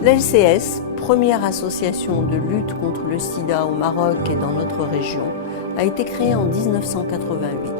L'LCS, première association de lutte contre le sida au Maroc et dans notre région, a été créée en 1988,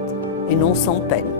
et non sans peine.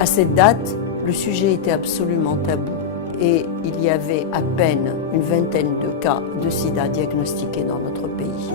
À cette date, le sujet était absolument tabou, et il y avait à peine une vingtaine de cas de sida diagnostiqués dans notre pays.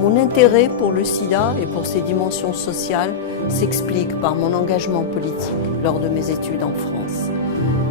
Mon intérêt pour le sida et pour ses dimensions sociales s'explique par mon engagement politique lors de mes études en France.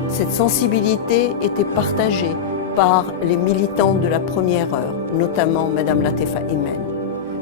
Cette sensibilité était partagée par les militants de la première heure, notamment Madame Latefa Imen.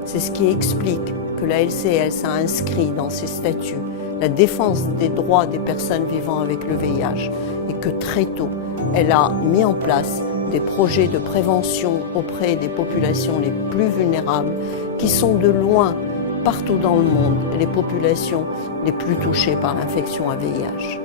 C'est ce qui explique que la LCS a inscrit dans ses statuts la défense des droits des personnes vivant avec le VIH et que très tôt, elle a mis en place des projets de prévention auprès des populations les plus vulnérables qui sont de loin, partout dans le monde, les populations les plus touchées par l'infection à VIH.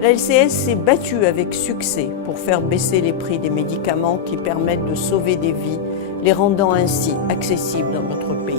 La LCS s'est battue avec succès pour faire baisser les prix des médicaments qui permettent de sauver des vies, les rendant ainsi accessibles dans notre pays.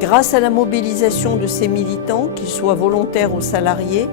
Grâce à la mobilisation de ces militants, qu'ils soient volontaires ou salariés,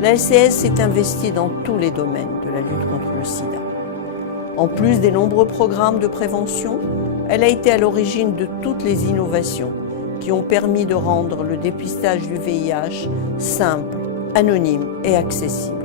la LCS s'est investie dans tous les domaines de la lutte contre le sida. En plus des nombreux programmes de prévention, elle a été à l'origine de toutes les innovations qui ont permis de rendre le dépistage du VIH simple, anonyme et accessible.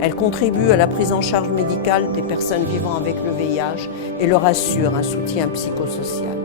Elle contribue à la prise en charge médicale des personnes vivant avec le VIH et leur assure un soutien psychosocial.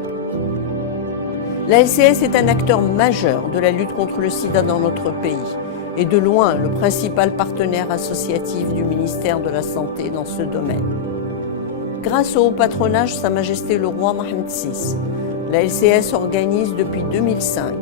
La LCS est un acteur majeur de la lutte contre le sida dans notre pays et de loin le principal partenaire associatif du ministère de la Santé dans ce domaine. Grâce au haut patronage Sa Majesté le Roi Mohammed VI, la LCS organise depuis 2005,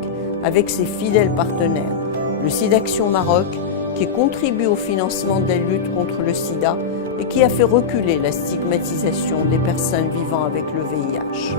avec ses fidèles partenaires, le SIDAction Maroc, qui contribue au financement de la lutte contre le sida et qui a fait reculer la stigmatisation des personnes vivant avec le VIH.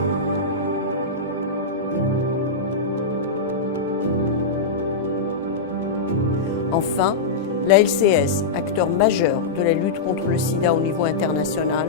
Enfin, la LCS, acteur majeur de la lutte contre le sida au niveau international,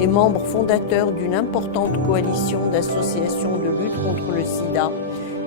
est membre fondateur d'une importante coalition d'associations de lutte contre le sida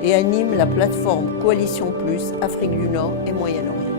et anime la plateforme Coalition Plus Afrique du Nord et Moyen-Orient.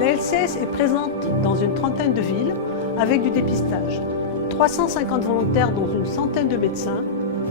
La LCS est présente dans une trentaine de villes avec du dépistage. 350 volontaires dont une centaine de médecins,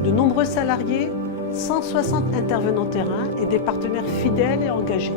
de nombreux salariés, 160 intervenants terrain et des partenaires fidèles et engagés.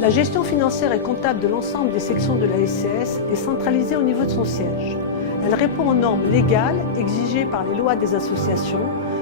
La gestion financière et comptable de l'ensemble des sections de la LCS est centralisée au niveau de son siège. Elle répond aux normes légales exigées par les lois des associations.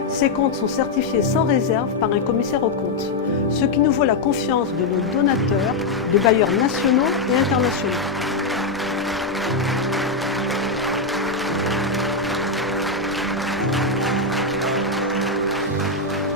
Ces comptes sont certifiés sans réserve par un commissaire aux comptes, ce qui nous vaut la confiance de nos donateurs, de bailleurs nationaux et internationaux.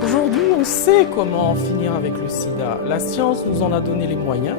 Aujourd'hui, on sait comment finir avec le sida. La science nous en a donné les moyens.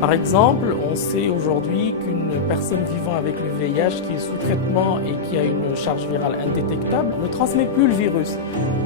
Par exemple, on sait aujourd'hui qu'une personne vivant avec le VIH qui est sous traitement et qui a une charge virale indétectable ne transmet plus le virus.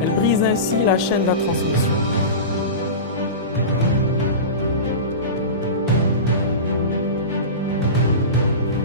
Elle brise ainsi la chaîne de la transmission.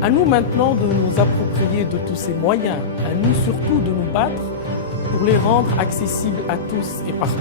À nous maintenant de nous approprier de tous ces moyens, à nous surtout de nous battre pour les rendre accessibles à tous et partout.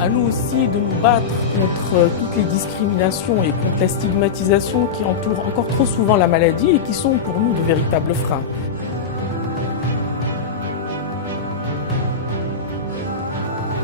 À nous aussi de nous battre contre toutes les discriminations et contre la stigmatisation qui entourent encore trop souvent la maladie et qui sont pour nous de véritables freins.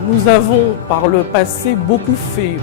Nous avons par le passé beaucoup fait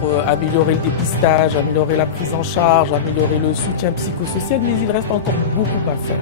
pour améliorer le dépistage, améliorer la prise en charge, améliorer le soutien psychosocial, mais il reste encore beaucoup à faire.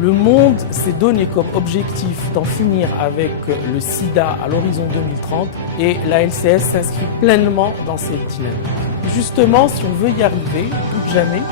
Le monde s'est donné comme objectif d'en finir avec le sida à l'horizon 2030 et la LCS s'inscrit pleinement dans cette dynamique. Justement, si on veut y arriver, plus que jamais,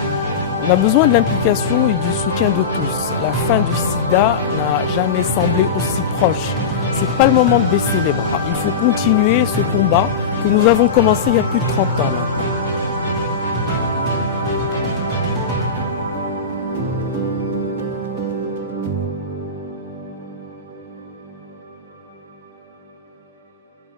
on a besoin de l'implication et du soutien de tous. La fin du sida n'a jamais semblé aussi proche. C'est pas le moment de baisser les bras. Il faut continuer ce combat que nous avons commencé il y a plus de 30 ans maintenant.